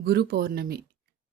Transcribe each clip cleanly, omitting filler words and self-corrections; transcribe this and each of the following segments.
గురు పౌర్ణమి.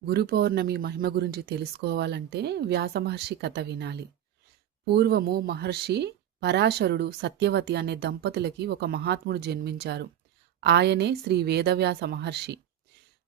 గురు పౌర్ణమి మహిమ గురించి తెలుసుకోవాలంటే వ్యాస మహర్షి కథ వినాలి. పూర్వము మహర్షి పరాశరుడు, సత్యవతి అనే దంపతులకి ఒక మహాత్ముడు జన్మించారు. ఆయనే శ్రీ వేదవ్యాస మహర్షి.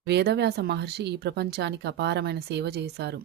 వేదవ్యాస మహర్షి ఈ ప్రపంచానికి అపారమైన సేవ చేశారు.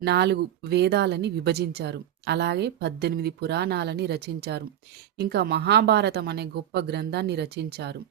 4 వేదాలని విభజించారు. అలాగే 18 పురాణాలని రచించారు. ఇంకా మహాభారతం అనే గొప్ప గ్రంథాన్ని రచించారు.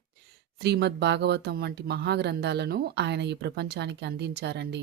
శ్రీమద్ భాగవతం వంటి మహాగ్రంథాలను ఆయన ఈ ప్రపంచానికి అందించారండి.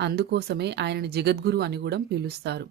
అందుకోసమే ఆయనని జగద్గురు అని కూడా పిలుస్తారు.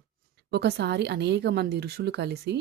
ఒకసారి అనేక మంది ఋషులు కలిసి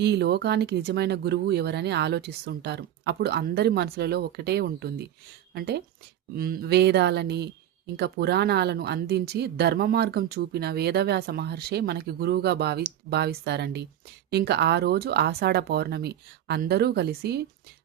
ఈ లోకానికి నిజమైన గురువు ఎవరని ఆలోచిస్తుంటారు. అప్పుడు అందరి మనసులలో ఒకటే ఉంటుంది. అంటే వేదాలని ఇంకా పురాణాలను అందించి ధర్మ మార్గం చూపిన వేదవ్యాస మహర్షే మనకి గురువుగా భావిస్తారండి. ఇంకా ఆ రోజు ఆషాఢ పౌర్ణమి. అందరూ కలిసి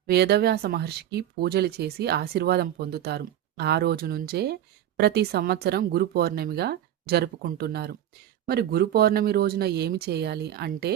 వేదవ్యాస మహర్షికి పూజలు చేసి ఆశీర్వాదం పొందుతారు. ఆ రోజు నుంచే ప్రతి సంవత్సరం గురు పౌర్ణమిగా జరుపుకుంటున్నారు. మరి గురు పౌర్ణమి రోజున ఏమి చేయాలి అంటే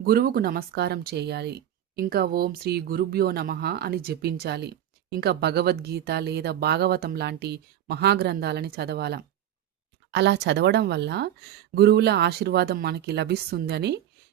గురువుకు నమస్కారం చేయాలి. ఇంకా ఓం శ్రీ గురుభ్యో నమః అని జపించాలి. ఇంకా భగవద్గీత లేదా భాగవతం లాంటి మహాగ్రంథాలని చదవాల. అలా చదవడం వల్ల గురువుల ఆశీర్వాదం మనకి లభిస్తుందని,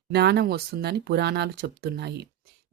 జ్ఞానం వస్తుందని పురాణాలు చెప్తున్నాయి.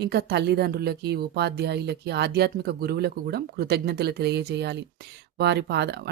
ఇంకా తల్లిదండ్రులకి, ఉపాధ్యాయులకి, ఆధ్యాత్మిక గురువులకు కూడా కృతజ్ఞతలు తెలియజేయాలి.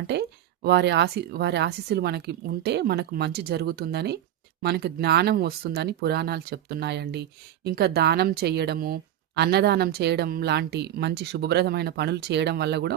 అంటే వారి ఆశీస్సులు మనకి ఉంటే మనకు మంచి జరుగుతుందని, మనకు జ్ఞానం వస్తుందని పురాణాలు చెప్తున్నాయండి. ఇంకా దానం చేయడము, అన్నదానం చేయడం లాంటి మంచి శుభప్రదమైన పనులు చేయడం వల్ల కూడా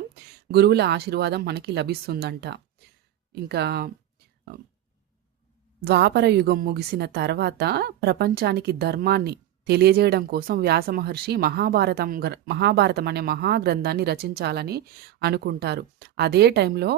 గురువుల ఆశీర్వాదం మనకి లభిస్తుందంట. ఇంకా ద్వాపర యుగం ముగిసిన తర్వాత ప్రపంచానికి ధర్మాన్ని తెలియజేయడం కోసం వ్యాస మహర్షి మహాభారతం అనే మహాగ్రంథాన్ని రచించాలని అనుకుంటారు. అదే టైంలో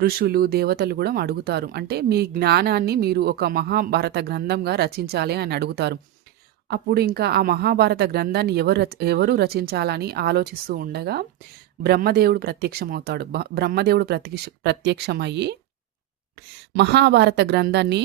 ఋషులు, దేవతలు కూడా అడుగుతారు. అంటే మీ జ్ఞానాన్ని మీరు ఒక మహాభారత గ్రంథంగా రచించాలి అని అడుగుతారు. అప్పుడు ఇంకా ఆ మహాభారత గ్రంథాన్ని ఎవరు రచించాలని ఆలోచిస్తూ ఉండగా బ్రహ్మదేవుడు ప్రత్యక్షమవుతాడు. బ్రహ్మదేవుడు ప్రత్యక్షమయ్యి మహాభారత గ్రంథాన్ని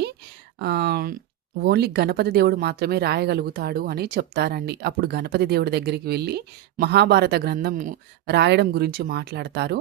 ఓన్లీ గణపతి దేవుడు మాత్రమే రాయగలుగుతాడు అని చెప్తారండి. అప్పుడు గణపతి దేవుడి దగ్గరికి వెళ్ళి మహాభారత గ్రంథము రాయడం గురించి మాట్లాడతారు.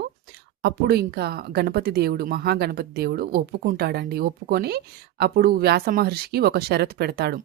అప్పుడు ఇంకా మహాగణపతి దేవుడు ఒప్పుకుంటాడండి. ఒప్పుకొని అప్పుడు వ్యాస మహర్షికి ఒక షరతు పెడతాడు.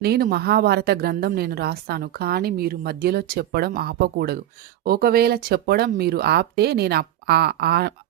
నేను మహాభారత గ్రంథం రాస్తాను, కానీ మీరు మధ్యలో చెప్పడం ఆపకూడదు. ఒకవేళ చెప్పడం మీరు ఆపితే నేను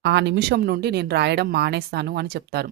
ఆ నిమిషం నుండి నేను రాయడం మానేస్తాను అని చెప్తారు.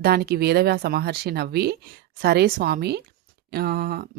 దానికి వేదవ్యాస మహర్షి నవ్వి, సరే స్వామి,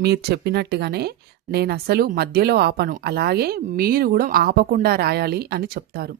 మీరు చెప్పినట్టుగానే నేను అసలు మధ్యలో ఆపను, అలాగే మీరు కూడా ఆపకుండా రాయాలి అని చెప్తారు.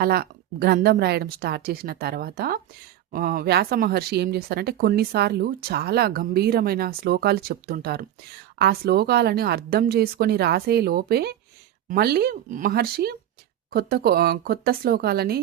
అలా గ్రంథం రాయడం స్టార్ట్ చేసిన తర్వాత వ్యాస మహర్షి ఏం చేస్తారంటే కొన్నిసార్లు చాలా గంభీరమైన శ్లోకాలు చెప్తుంటారు. ఆ శ్లోకాలను అర్థం చేసుకొని రాసే లోపే మళ్ళీ మహర్షి కొత్త శ్లోకాలని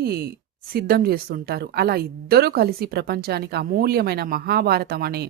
సిద్ధం చేస్తుంటారు. అలా ఇద్దరూ కలిసి ప్రపంచానికి అమూల్యమైన మహాభారతం అనే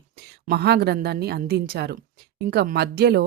మహాగ్రంథాన్ని అందించారు. ఇంకా మధ్యలో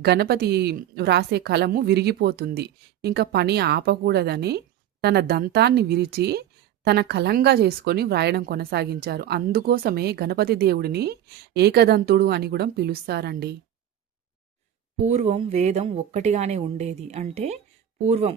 గణపతి వ్రాసే కలము విరిగిపోతుంది. ఇంకా పని ఆపకూడదని తన దంతాన్ని విరిచి తన కలంగా చేసుకొని వ్రాయడం కొనసాగించారు. అందుకోసమే గణపతి దేవుడిని ఏకదంతుడు అని కూడా పిలుస్తారండి. పూర్వం వేదం ఒక్కటిగానే ఉండేది. అంటే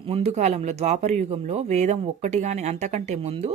ముందు కాలంలో ద్వాపర యుగంలో వేదం ఒక్కటిగానే, అంతకంటే ముందు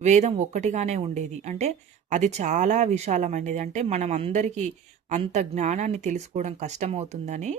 వేదం ఒక్కటిగానే ఉండేది. అంటే అది చాలా విశాలమైనది. అంటే మనం అందరికీ అంత జ్ఞానాన్ని తెలుసుకోవడం కష్టమవుతుందని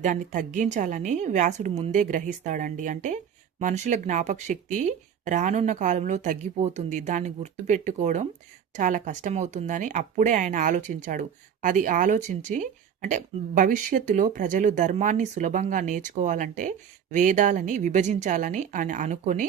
దాన్ని తగ్గించాలని వ్యాసుడు ముందే గ్రహిస్తాడండి. అంటే మనుషుల జ్ఞాపక శక్తి రానున్న కాలంలో తగ్గిపోతుంది, దాన్ని గుర్తుపెట్టుకోవడం చాలా కష్టమవుతుందని అప్పుడే ఆయన ఆలోచించాడు. అది ఆలోచించి అంటే భవిష్యత్తులో ప్రజలు ధర్మాన్ని సులభంగా నేర్చుకోవాలంటే వేదాలని విభజించాలని అనుకొని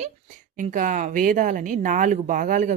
ఇంకా వేదాలని 4 భాగాలుగా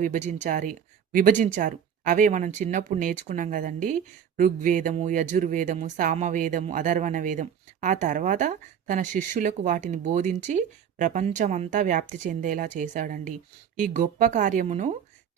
విభజించారు. అవే మనం చిన్నప్పుడు నేర్చుకున్నాం కదండి. ఋగ్వేదము, యజుర్వేదము, సామవేదము, అథర్వణ వేదం. ఆ తర్వాత తన శిష్యులకు వాటిని బోధించి ప్రపంచమంతా వ్యాప్తి చెందేలా చేశాడండి. ఈ గొప్ప కార్యమును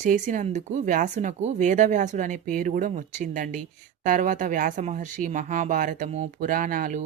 చేసినందుకు వ్యాసునకు వేదవ్యాసుడు అనే పేరు కూడా వచ్చిందండి. తర్వాత వ్యాస మహర్షి మహాభారతము, పురాణాలు,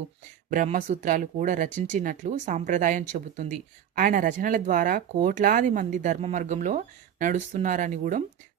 బ్రహ్మసూత్రాలు కూడా రచించినట్లు సాంప్రదాయం చెబుతుంది. ఆయన రచనల ద్వారా కోట్లాది మంది ధర్మ మార్గంలో నడుస్తున్నారని కూడా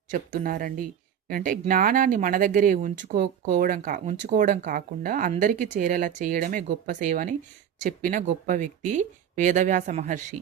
చెప్తున్నారండి. అంటే జ్ఞానాన్ని మన దగ్గరే ఉంచుకోవడం కాకుండా అందరికీ చేరేలా చేయడమే గొప్ప సేవ అని చెప్పిన గొప్ప వ్యక్తి వేదవ్యాస మహర్షి.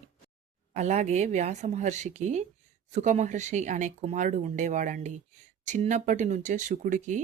అలాగే వ్యాస మహర్షికి సుఖమహర్షి అనే కుమారుడు ఉండేవాడండి. చిన్నప్పటి నుంచే శుకుడికి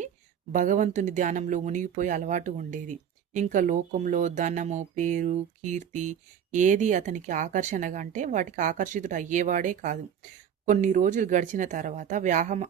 భగవంతుని ధ్యానంలో మునిగిపోయి అలవాటు ఉండేది. ఇంకా లోకంలో ధనము, పేరు, కీర్తి ఏది అతనికి ఆకర్షణగా అంటే వాటికి ఆకర్షితుడు అయ్యేవాడే కాదు. కొన్ని రోజులు గడిచిన తర్వాత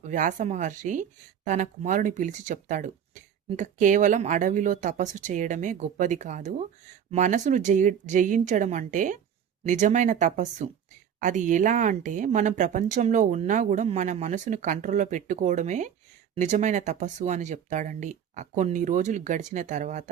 వ్యాస మహర్షి తన కుమారుని పిలిచి చెప్తాడు. ఇంకా కేవలం అడవిలో తపస్సు చేయడమే గొప్పది కాదు. మనసును జయించడం అంటే నిజమైన తపస్సు. అది ఎలా అంటే మనం ప్రపంచంలో ఉన్నా కూడా మన మనసును కంట్రోల్‌లో పెట్టుకోవడమే నిజమైన తపస్సు అని చెప్తాడండి. కొన్ని రోజులు గడిచిన తర్వాత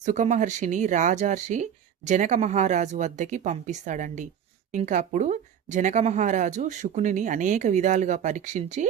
సుఖమహర్షిని రాజర్షి జనక మహారాజు వద్దకి పంపిస్తాడండి. ఇంకా అప్పుడు జనక మహారాజు శుకునిని అనేక విధాలుగా పరీక్షించి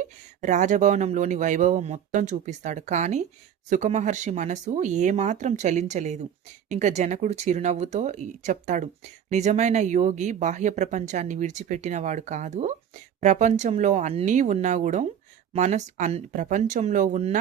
రాజభవనంలోని వైభవం మొత్తం చూపిస్తాడు. కానీ సుఖమహర్షి మనసు ఏమాత్రం చలించలేదు. ఇంకా జనకుడు చిరునవ్వుతో చెప్తాడు, నిజమైన యోగి బాహ్య ప్రపంచాన్ని విడిచిపెట్టిన వాడు కాదు. ప్రపంచంలో అన్నీ ఉన్నా కూడా ప్రపంచంలో ఉన్న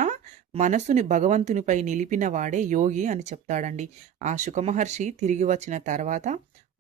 మనసుని భగవంతునిపై నిలిపిన వాడే యోగి అని చెప్తాడండి. ఆ సుఖమహర్షి తిరిగి వచ్చిన తర్వాత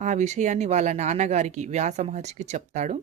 ఆ విషయాన్ని వాళ్ళ నాన్నగారికి వ్యాస మహర్షికి చెప్తాడు.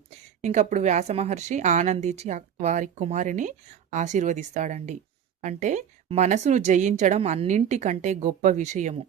ఇంకప్పుడు వ్యాస మహర్షి ఆనందించి వారి కుమారుని ఆశీర్వదిస్తాడండి. అంటే మనసును జయించడం అన్నింటికంటే గొప్ప విషయము.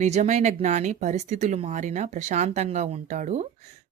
నిజమైన జ్ఞాని పరిస్థితులు మారినా ప్రశాంతంగా ఉంటాడు.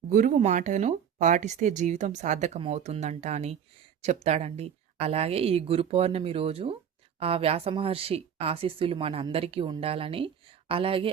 గురువు మాటను పాటిస్తే జీవితం సార్థకమవుతుందంట అని చెప్తాడండి. అలాగే ఈ గురు పౌర్ణమి రోజు ఆ వ్యాస మహర్షి ఆశీస్సులు మన అందరికీ ఉండాలని, అలాగే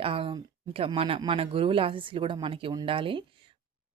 ఇంకా మన మన గురువుల ఆశీస్సులు కూడా మనకి ఉండాలి.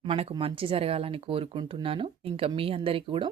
మనకు మంచి జరగాలని కోరుకుంటున్నాను. ఇంకా మీ అందరికీ కూడా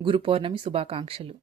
గురు పౌర్ణమి శుభాకాంక్షలు.